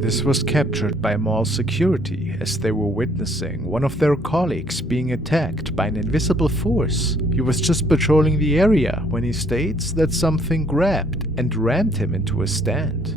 This was captured by mall security as they were witnessing one of their colleagues being attacked by an invisible force. He was just patrolling the area when he states that something grabbed and rammed him into a stand.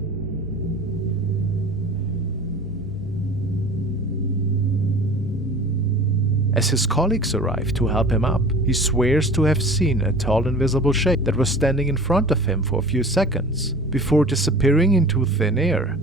As his colleagues arrive to help him up, he swears to have seen a tall invisible shape that was standing in front of him for a few seconds, before disappearing into thin air.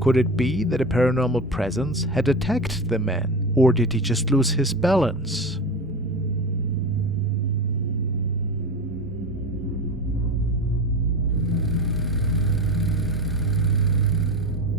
Could it be that a paranormal presence had attacked the man, or did he just lose his balance?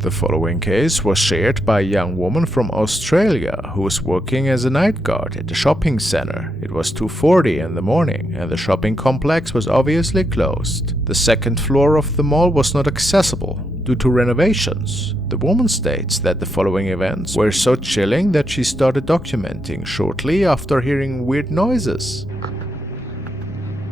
The following case was shared by a young woman from Australia who was working as a night guard at a shopping center. It was 2:40 in the morning and the shopping complex was obviously closed. The second floor of the mall was not accessible due to renovations. The woman states that the following events were so chilling that she started documenting shortly after hearing weird noises.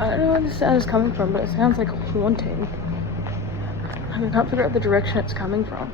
I don't know where the sound is coming from, but it sounds like haunting. I can't figure out the direction it's coming from.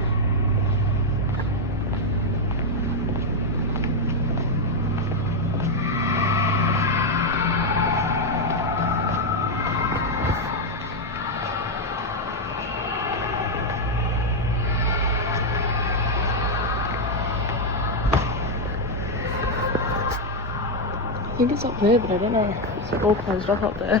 I think it's up there, but I don't know. It's all closed off up there.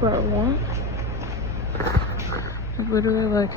But what? It's literally like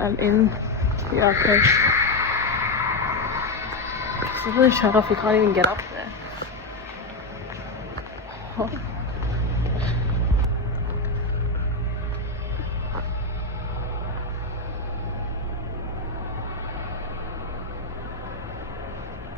I'm in the arcade. It's literally shut off, you can't even get up there. What?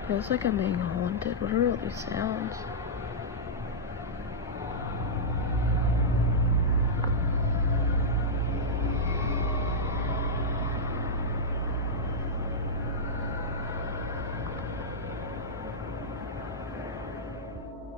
Feels like I'm being haunted. What are all these sounds?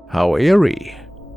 How eerie.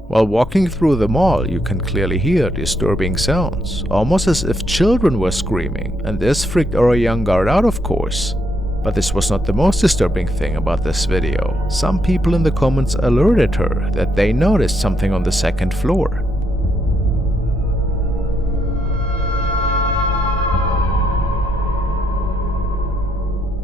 While walking through the mall, you can clearly hear disturbing sounds, almost as if children were screaming, and this freaked our young guard out, of course. But this was not the most disturbing thing about this video. Some people in the comments alerted her that they noticed something on the second floor.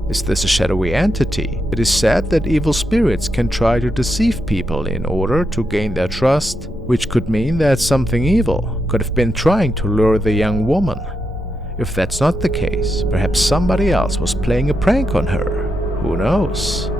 Is this a shadowy entity? It is said that evil spirits can try to deceive people in order to gain their trust, which could mean that something evil could have been trying to lure the young woman. If that's not the case, perhaps somebody else was playing a prank on her. Who knows?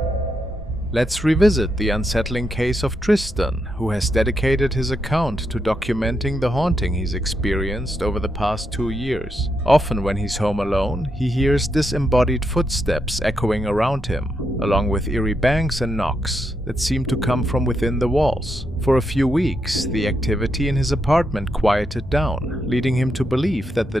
Let's revisit the unsettling case of Tristan, who has dedicated his account to documenting the haunting he's experienced over the past 2 years. Often when he's home alone, he hears disembodied footsteps echoing around him, along with eerie bangs and knocks that seem to come from within the walls. For a few weeks, the activity in his apartment quieted down, leading him to believe that the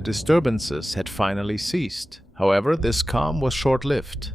disturbances had finally ceased. However, this calm was short-lived.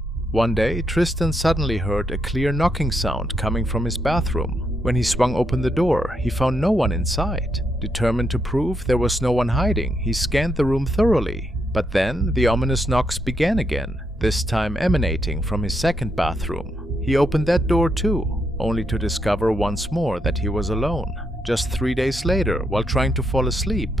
One day, Tristan suddenly heard a clear knocking sound coming from his bathroom. When he swung open the door, he found no one inside. Determined to prove there was no one hiding, he scanned the room thoroughly. But then, the ominous knocks began again, this time emanating from his second bathroom. He opened that door too, only to discover once more that he was alone. Just 3 days later, while trying to fall asleep,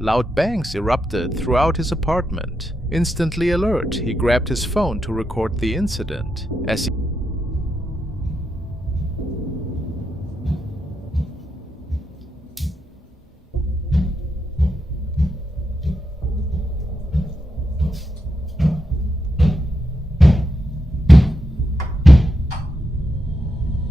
loud bangs erupted throughout his apartment. Instantly alert, he grabbed his phone to record the incident.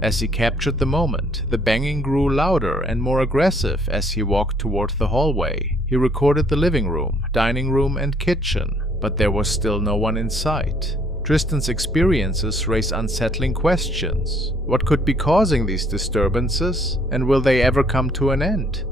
As he captured the moment, the banging grew louder and more aggressive as he walked toward the hallway. He recorded the living room, dining room, and kitchen, but there was still no one in sight. Tristan's experiences raise unsettling questions. What could be causing these disturbances, and will they ever come to an end?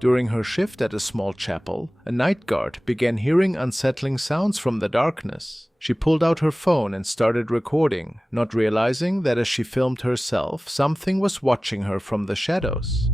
During her shift at a small chapel, a night guard began hearing unsettling sounds from the darkness. She pulled out her phone and started recording, not realizing that as she filmed herself, something was watching her from the shadows.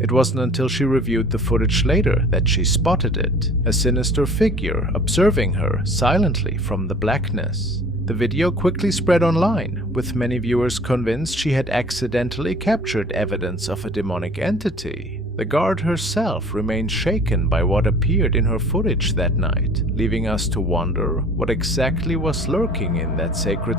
It wasn't until she reviewed the footage later that she spotted it, a sinister figure observing her silently from the blackness. The video quickly spread online, with many viewers convinced she had accidentally captured evidence of a demonic entity. The guard herself remained shaken by what appeared in her footage that night, leaving us to wonder what exactly was lurking in that sacred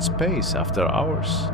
space after hours.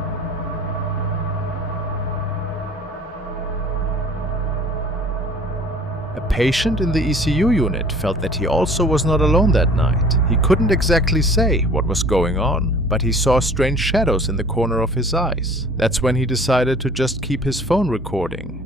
A patient in the ECU unit felt that he also was not alone that night. He couldn't exactly say what was going on, but he saw strange shadows in the corner of his eyes. That's when he decided to just keep his phone recording.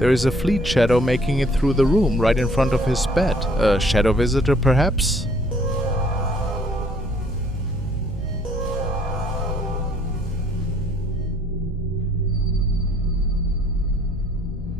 There is a fleet shadow making it through the room right in front of his bed. A shadow visitor, perhaps?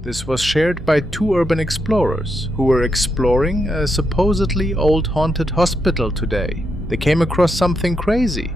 This was shared by 2 urban explorers who were exploring a supposedly old haunted hospital today. They came across something crazy.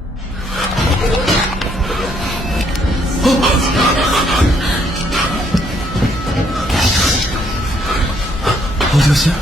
어디갔어요?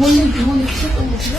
원래 병원에 계셨던 거세요?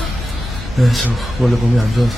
네, 저 원래 몸이 안 좋아서.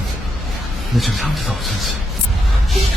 근데 지금 상태 다 없어졌어요.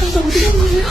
근데 어디 간 거예요?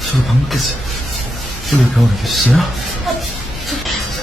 저도 방금 깼어요. 오늘 병원에 계셨어요?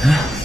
네?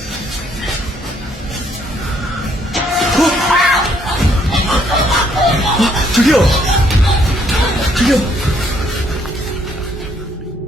저기요!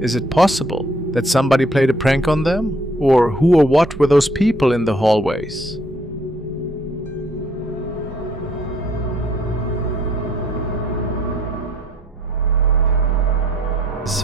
Is it possible that somebody played a prank on them? Or who or what were those people in the hallways?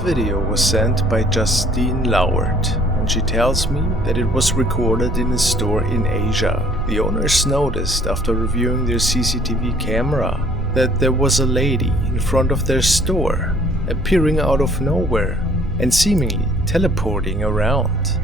video was sent by Justine Lauert, and she tells me that it was recorded in a store in Asia. The owners noticed after reviewing their CCTV camera that there was a lady in front of their store, appearing out of nowhere and seemingly teleporting around.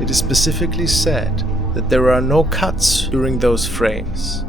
It is specifically said that there are no cuts during those frames,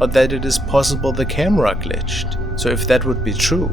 or that it is possible the camera glitched. So if that would be true,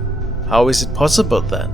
how is it possible then?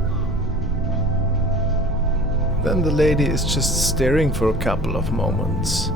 Then the lady is just staring for a couple of moments.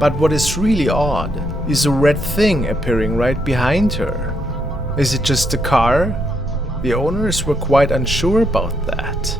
But what is really odd is a red thing appearing right behind her. Is it just a car? The owners were quite unsure about that.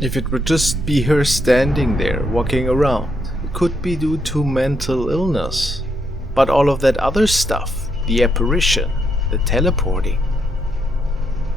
If it would just be her standing there walking around, it could be due to mental illness. But all of that other stuff, the apparition, the teleporting,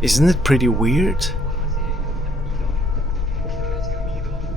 isn't it pretty weird?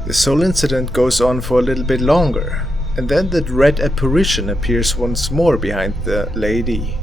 This whole incident goes on for a little bit longer, and then that red apparition appears once more behind the lady.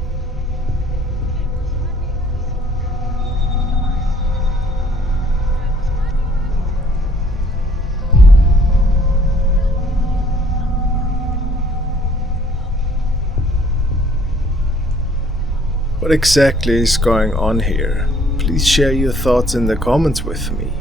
What exactly is going on here? Please share your thoughts in the comments with me.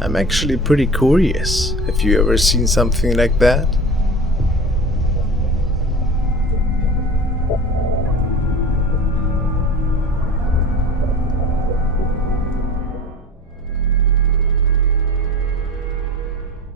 I'm actually pretty curious. Have you ever seen something like that?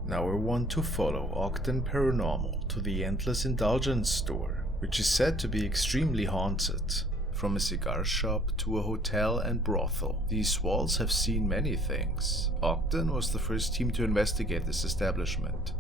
Now we want to follow Ogden Paranormal to the Endless Indulgence store, which is said to be extremely haunted. From a cigar shop to a hotel and brothel, these walls have seen many things. Ogden was the first team to investigate this establishment.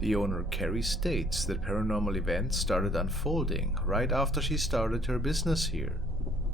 The owner Carrie states that paranormal events started unfolding right after she started her business here.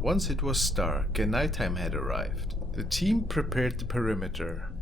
Once it was dark and nighttime had arrived, the team prepared the perimeter.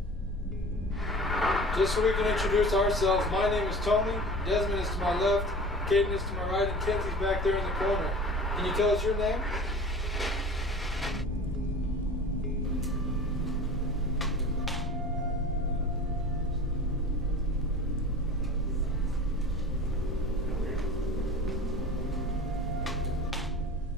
Just so we can introduce ourselves, my name is Tony, Desmond is to my left, Caden is to my right, and Kenzie's back there in the corner. Can you tell us your name?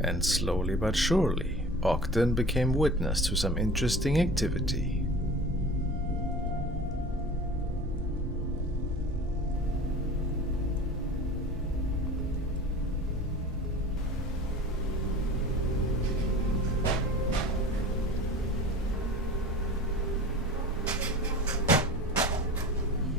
And slowly but surely, Ogden became witness to some interesting activity.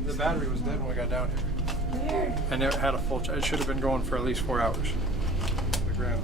The battery was dead when we got down here. Weird. And it had a full charge. It should have been going for at least 4 hours. The ground.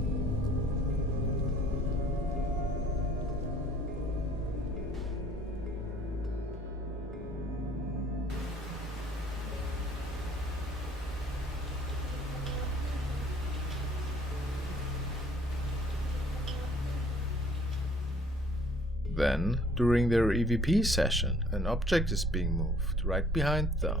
Then, during their EVP session, an object is being moved right behind them.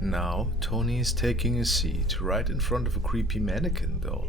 Now, Tony is taking a seat right in front of a creepy mannequin doll.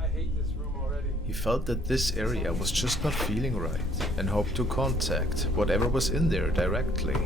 I hate this room already. He felt that this area was just not feeling right and hoped to contact whatever was in there directly.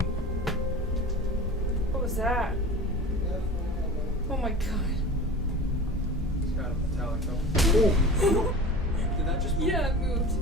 What was that? Oh my god. It's got a metallic tone. Oh! Did that just move? Yeah, it moved.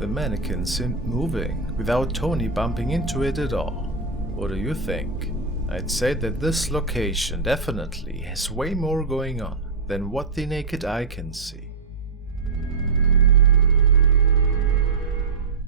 The mannequin seemed moving without Tony bumping into it at all. What do you think? I'd say that this location definitely has way more going on than what the naked eye can see.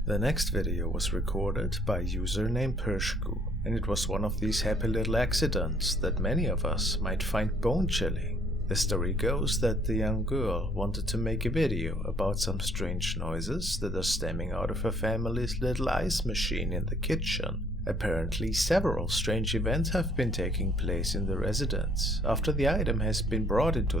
The next video was recorded by a user named Pershku, and it was one of these happy little accidents that many of us might find bone-chilling. The story goes that the young girl wanted to make a video about some strange noises that are stemming out of her family's little ice machine in the kitchen. Apparently, several strange events have been taking place in the residence after the item has been brought into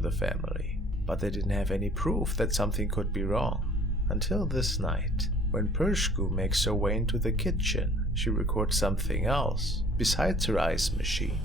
the family, but they didn't have any proof that something could be wrong. Until this night, when Pershku makes her way into the kitchen, she records something else besides her ice machine.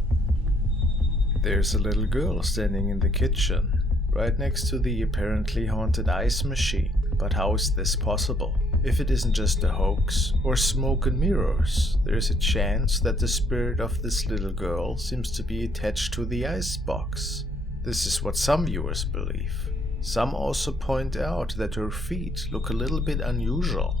There's a little girl standing in the kitchen, right next to the apparently haunted ice machine. But how is this possible? If it isn't just a hoax or smoke and mirrors, there's a chance that the spirit of this little girl seems to be attached to the ice box. This is what some viewers believe. Some also point out that her feet look a little bit unusual.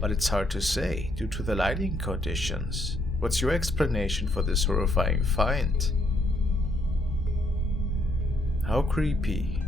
But it's hard to say due to the lighting conditions. What's your explanation for this horrifying find? How creepy.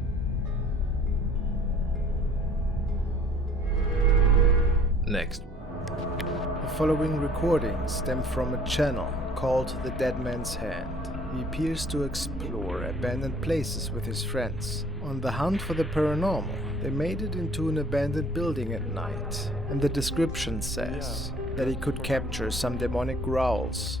Next. The following recordings stem from a channel called The Dead Man's Hand. He appears to explore abandoned places with his friends. On the hunt for the paranormal, they made it into an abandoned building at night, and the description says that he could capture some demonic growls.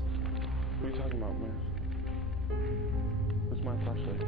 What are you talking about, man? Where's my flashlight?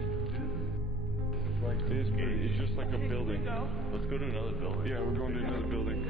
It's just like a building. Let's go to another building. Yeah, we're going to another building.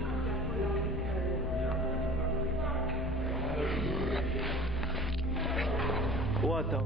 What the?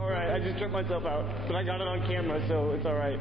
Alright, I just tripped myself out, but I got it on camera, so it's alright.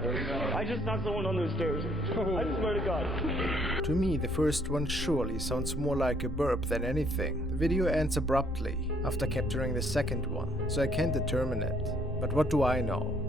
I just saw someone on those stairs. I swear to God. To me, the first one surely sounds more like a burp than anything. The video ends abruptly after capturing the second one, so I can't determine it. But what do I know?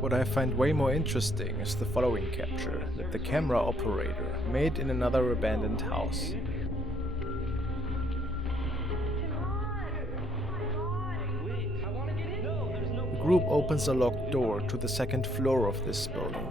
What I find way more interesting is the following capture that the camera operator made in another abandoned house. The group opens a locked door to the second floor of this building.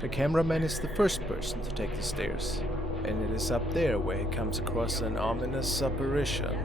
The cameraman is the first person to take the stairs, and it is up there where he comes across an ominous apparition.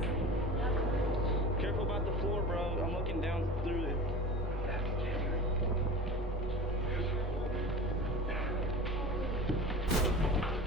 Careful about the floor, bro. I'm looking down through it.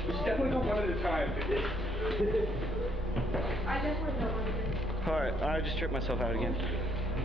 We should definitely go one at a time. I definitely don't want to. Alright, I just tripped myself out again.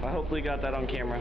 I hopefully got that on camera.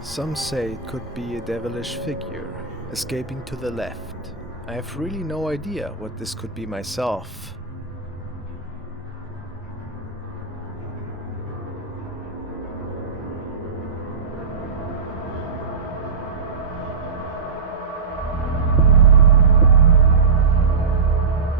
Some say it could be a devilish figure escaping to the left. I have really no idea what this could be myself.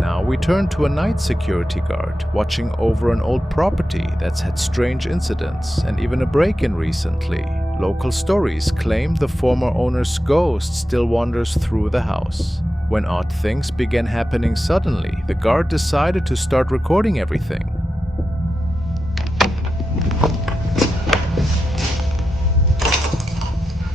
Now we turn to a night security guard watching over an old property that's had strange incidents and even a break-in recently. Local stories claim the former owner's ghost still wanders through the house. When odd things began happening suddenly, the guard decided to start recording everything.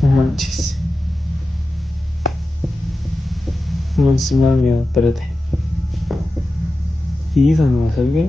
No manches. No, sí me da miedo, espérate. Sí, donde me salga.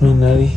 No hay nadie.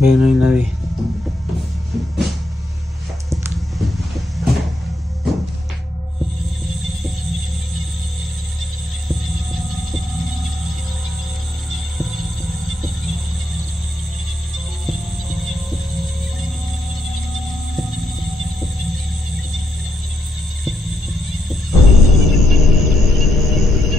Ve, no hay nadie.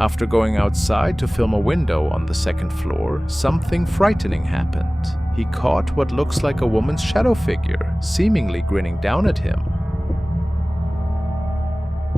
After going outside to film a window on the second floor, something frightening happened. He caught what looks like a woman's shadow figure, seemingly grinning down at him.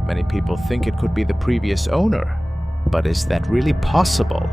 Many people think it could be the previous owner, but is that really possible?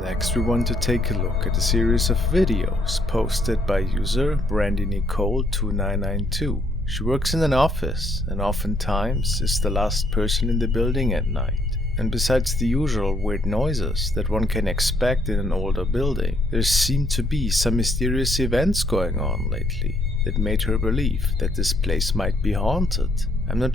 Next, we want to take a look at a series of videos posted by user BrandyNicole2992. She works in an office and oftentimes is the last person in the building at night. And besides the usual weird noises that one can expect in an older building, there seem to be some mysterious events going on lately that made her believe that this place might be haunted. I'm not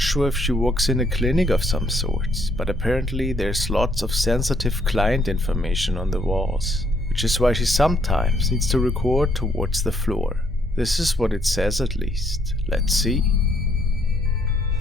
sure if she works in a clinic of some sorts, but apparently there's lots of sensitive client information on the walls, which is why she sometimes needs to record towards the floor. This is what it says at least. Let's see.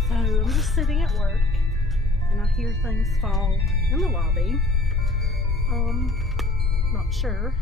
So I'm just sitting at work and I hear things fall in the lobby. Not sure.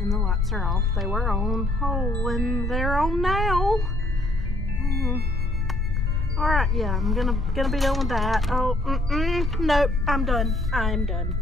And the lights are off. They were on. Oh, and they're on now. Alright, yeah, I'm gonna be done with that. Oh, nope, I'm done. I'm done.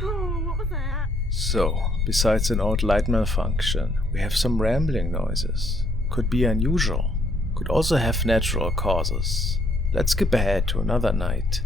Oh, what was that? So, besides an odd light malfunction, we have some rambling noises. Could be unusual. Could also have natural causes. Let's skip ahead to another night.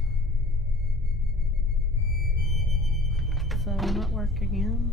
So I'm at work again.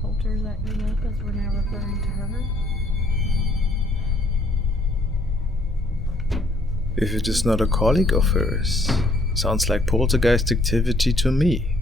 Polter's acting up as we're now referring to her. If it is not a colleague of hers, sounds like poltergeist activity to me.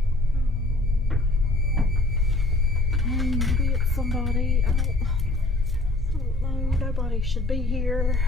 Maybe it's somebody. I don't know. Nobody should be here.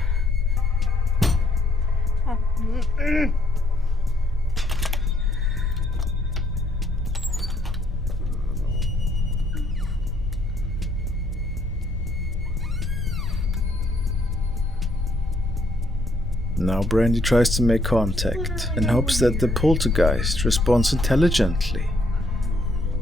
Now Brandy tries to make contact and hopes that the poltergeist responds intelligently.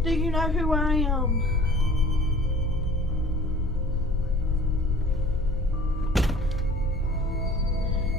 Do you know who I am?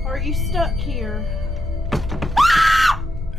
Are you stuck here?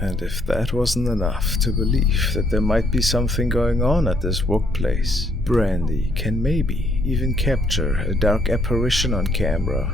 And if that wasn't enough to believe that there might be something going on at this workplace, Brandy can maybe even capture a dark apparition on camera.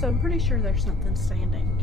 So I'm pretty sure there's something standing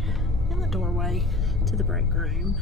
in the doorway to the break room.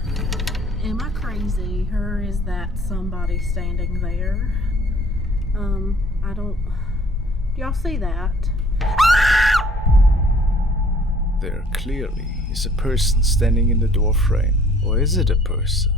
Am I crazy, or is that somebody standing there? I don't... Do y'all see that? There clearly is a person standing in the doorframe. Or is it a person?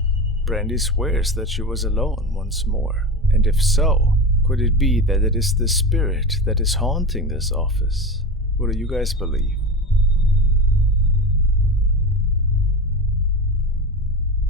Brandy swears that she was alone once more. And if so, could it be that it is the spirit that is haunting this office? What do you guys believe?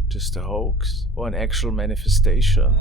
Just a hoax? Or an actual manifestation?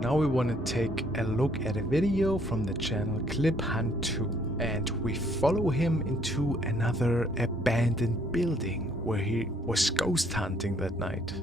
Now we want to take a look at a video from the channel Clip Hunt 2, and we follow him into another abandoned building where he was ghost hunting that night.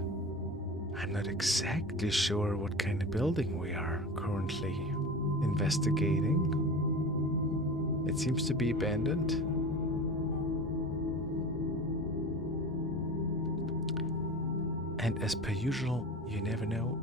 I'm not exactly sure what kind of building we are currently investigating. It seems to be abandoned. And as per usual, you never know.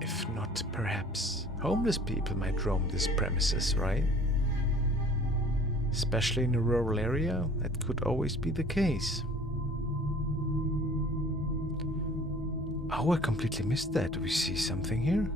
If not, perhaps homeless people might roam this premises, right? Especially in a rural area, that could always be the case. Oh, I completely missed that. Do we see something here?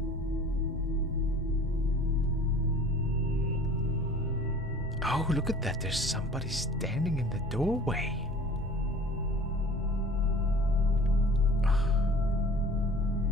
Oh, look at that. There's somebody standing in the doorway.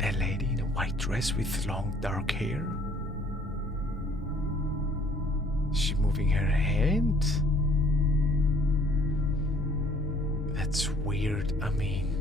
A lady in a white dress with long dark hair. Is she moving her hand? That's weird. I mean,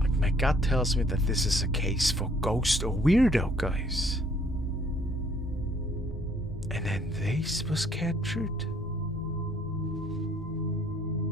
like, my gut tells me that this is a case for ghost or weirdo, guys. And then this was captured.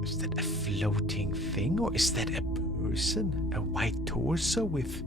Is that a floating thing, or is that a person? A white torso with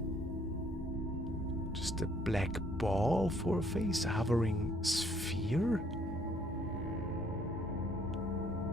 just a black ball for a face, a hovering sphere?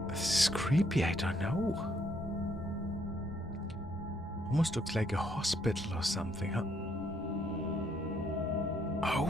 This is creepy, I don't know. Almost looks like a hospital or something, huh? Oh!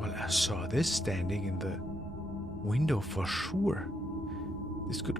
Well, I saw this standing in the window for sure. This could...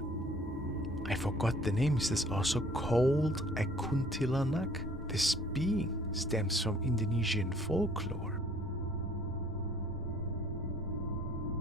I forgot the name. Is this also called a kuntilanak? This being stems from Indonesian folklore.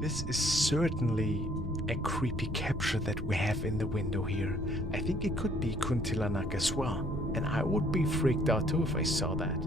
This is certainly a creepy capture that we have in the window here. I think it could be kuntilanak as well. And I would be freaked out too if I saw that.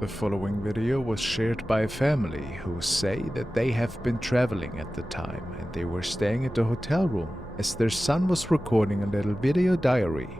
The following video was shared by a family who say that they have been traveling at the time and they were staying at a hotel room. As their son was recording a little video diary,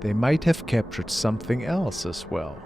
they might have captured something else as well.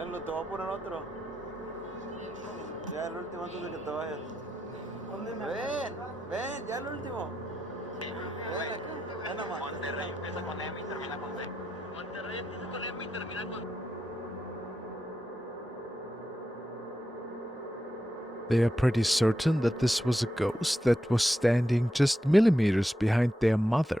They are pretty certain that this was a ghost that was standing just millimeters behind their mother.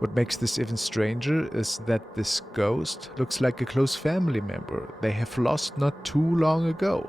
What makes this even stranger is that this ghost looks like a close family member they have lost not too long ago,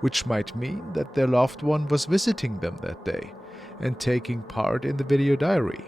which might mean that their loved one was visiting them that day and taking part in the video diary.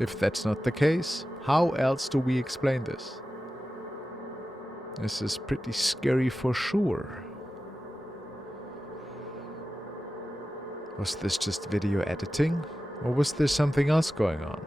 If that's not the case, how else do we explain this? This is pretty scary for sure. Was this just video editing, or was there something else going on?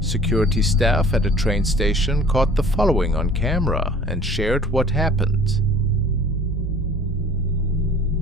Security staff at a train station caught the following on camera and shared what happened.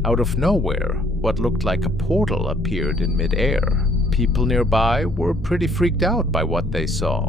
Out of nowhere, what looked like a portal appeared in mid-air. People nearby were pretty freaked out by what they saw.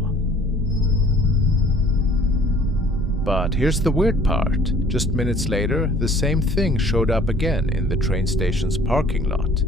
But here's the weird part. Just minutes later, the same thing showed up again in the train station's parking lot.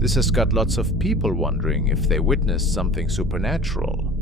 This has got lots of people wondering if they witnessed something supernatural.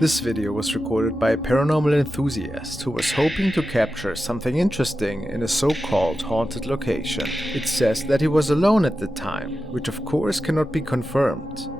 This video was recorded by a paranormal enthusiast who was hoping to capture something interesting in a so-called haunted location. It says that he was alone at the time, which of course cannot be confirmed.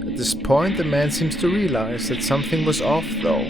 At this point, the man seems to realize that something was off, though.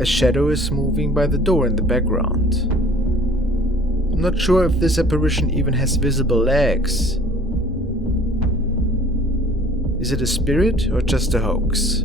A A shadow is moving by the door in the background. I'm not sure if this apparition even has visible legs. Is it a spirit or just a hoax?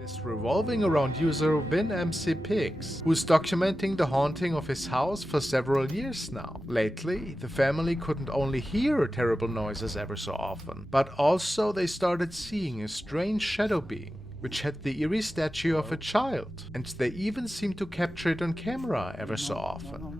It's revolving around user WinMCPix, who's documenting the haunting of his house for several years now. Lately, the family couldn't only hear terrible noises ever so often, but also they started seeing a strange shadow being, which had the eerie statue of a child, and they even seemed to capture it on camera ever so often.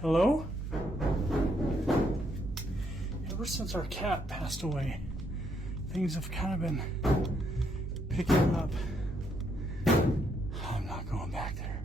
Hello? Ever since our cat passed away, things have kind of been picking up. I'm not going back there.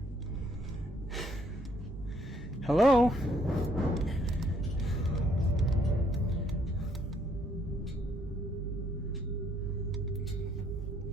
Hello?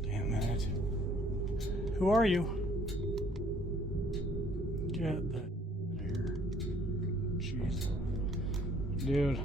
Damn it. Who are you? Get that here. Jeez. Dude.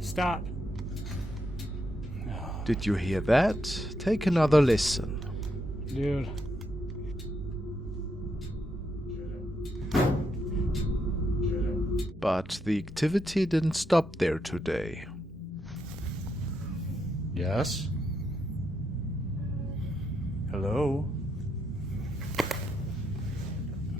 Stop. Did you hear that? Take another listen. Dude. But the activity didn't stop there today. Yes? Hello?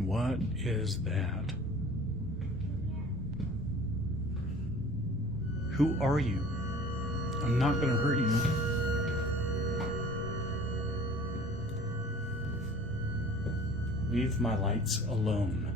What is that? Who are you? I'm not gonna hurt you. Leave my lights alone.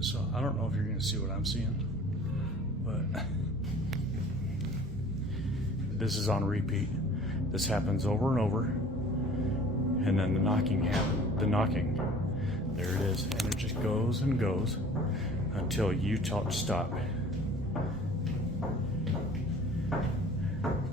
So I don't know if you're going to see what I'm seeing, but this is on repeat. This happens over and over, and then the knocking happens. The knocking, there it is, and it just goes and goes until you tell it to stop.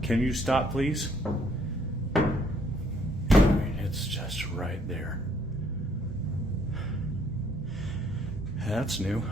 Can you stop, please? I mean, it's just right there. That's new.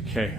Okay.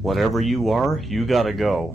Whatever you are, you gotta go.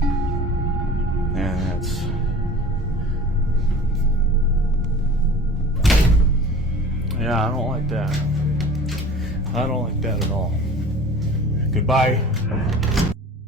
And that's... Yeah, I don't like that. I don't like that at all. Goodbye.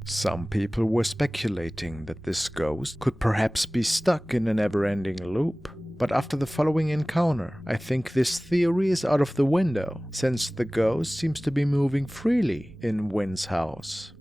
Some people were speculating that this ghost could perhaps be stuck in a never-ending loop. But after the following encounter, I think this theory is out of the window, since the ghost seems to be moving freely in Wynn's house.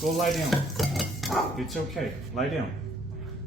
Go lie down. It's okay. Lie down.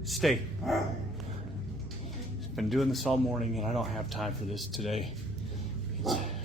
Stay. I've been doing this all morning and I don't have time for this today.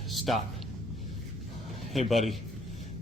Stop. Hey buddy.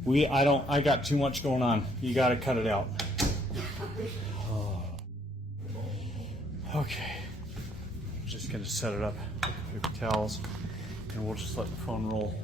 I got too much going on. You gotta cut it out. Okay. I'm just gonna set it up with paper towels and we'll just let the phone roll.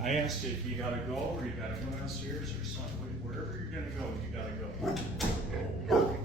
I asked you if you gotta go or you gotta go downstairs or something. Wherever you're gonna go, you gotta go.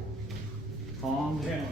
Calm down.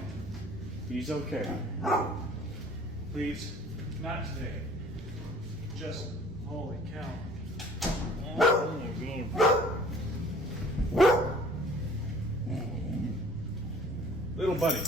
He's okay. Please, not today. Just, holy cow. Oh my God. Little buddy.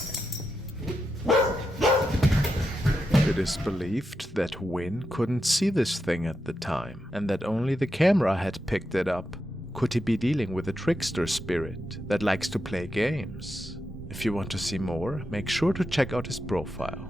It is believed that Wynn couldn't see this thing at the time, and that only the camera had picked it up. Could he be dealing with a trickster spirit that likes to play games? If you want to see more, make sure to check out his profile.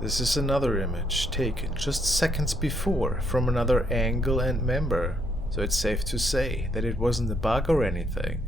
This is another image taken just seconds before from another angle and member, so it's safe to say that it wasn't a bug or anything.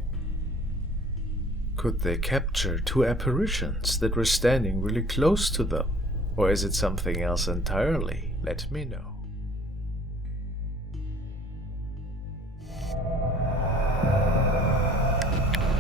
Could they capture two apparitions that were standing really close to them? Or is it something else entirely? Let me know.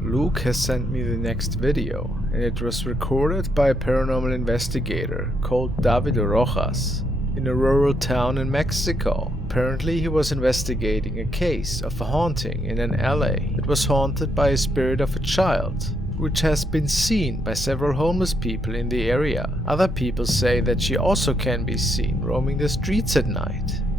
Luke has sent me the next video, and it was recorded by a paranormal investigator called David Rojas in a rural town in Mexico. Apparently he was investigating a case of a haunting in an alley that was haunted by a spirit of a child, which has been seen by several homeless people in the area. Other people say that she also can be seen roaming the streets at night.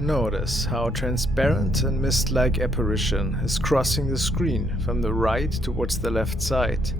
Notice how a transparent and mist-like apparition is crossing the screen from the right towards the left side.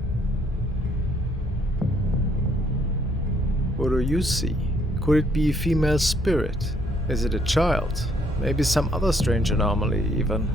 What do you see? Could it be a female spirit? Is it a child? Maybe some other strange anomaly even.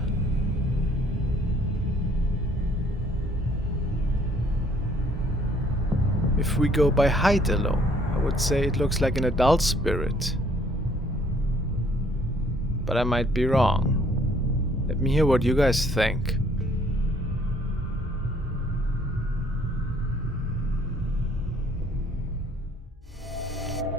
If we go by height alone, I would say it looks like an adult spirit. But I might be wrong. Let me hear what you guys think.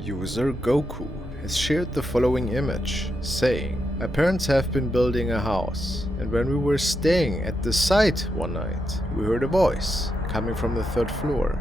User Goku has shared the following image, saying, "My parents have been building a house, and when we were staying at the site one night, we heard a voice coming from the 3rd floor.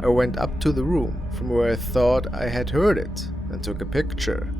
I went up to the room from where I thought I had heard it and took a picture.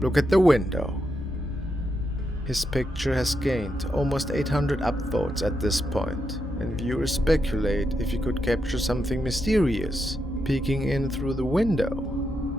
Look at the window." His picture has gained almost 800 upvotes at this point, and viewers speculate if he could capture something mysterious peeking in through the window.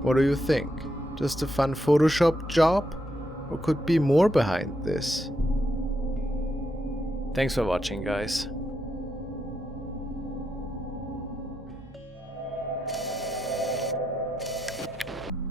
What do you think? Just a fun Photoshop job? Or could be more behind this? Thanks for watching, guys.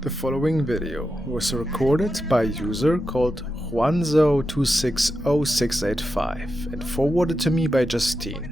The following video was recorded by a user called Juanzo260685 and forwarded to me by Justine.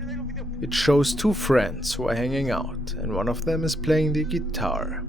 It shows two friends who are hanging out, and one of them is playing the guitar.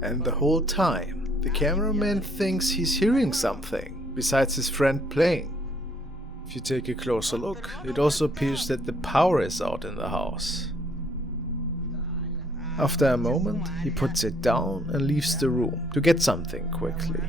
And the whole time, the cameraman thinks he's hearing something besides his friend playing. If you take a closer look, it also appears that the power is out in the house. After a moment, he puts it down and leaves the room to get something quickly.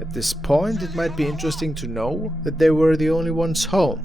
At this point, it might be interesting to know that they were the only ones home,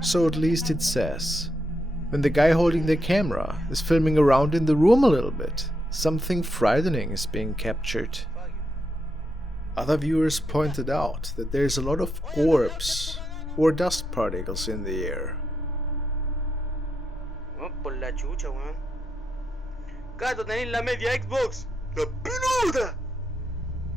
so at least it says. When the guy holding the camera is filming around in the room a little bit, something frightening is being captured. Other viewers pointed out that there's a lot of orbs or dust particles in the air. Gato, tenés la media Xbox. La peluda.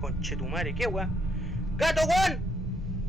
Conchetumare, ¿qué weón? Gato, weón.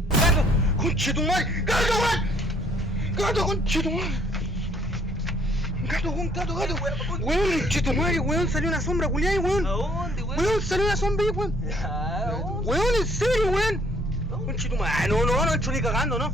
Gato, conchetumare. Gato, weón. Gato, conchetumare. Gato, weón, gato. Weón, conchetumare, weón, salió una sombra, culiá, weón. ¿A dónde, weón? Weón, salió una sombra, weón. Weón, en serio, weón. Conchetumare. No he hecho ni cagando, ¿no?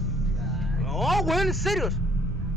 No, weón, en serio.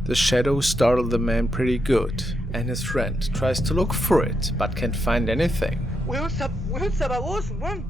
The shadow startled the man pretty good, and his friend tries to look for it, but can't find anything. Weón, se apagó, weón.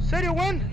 ¿Serio, weón?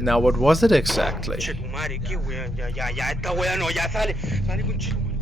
Now what was it exactly? Conchetumare, qué weón. Ya, esta weón no, ya sale, conchetumare.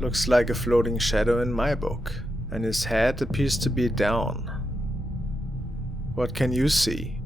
Looks like a floating shadow in my book, and his head appears to be down. What can you see?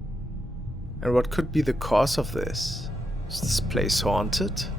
And what could be the cause of this? Is this place haunted?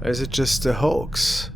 Or is it just a hoax?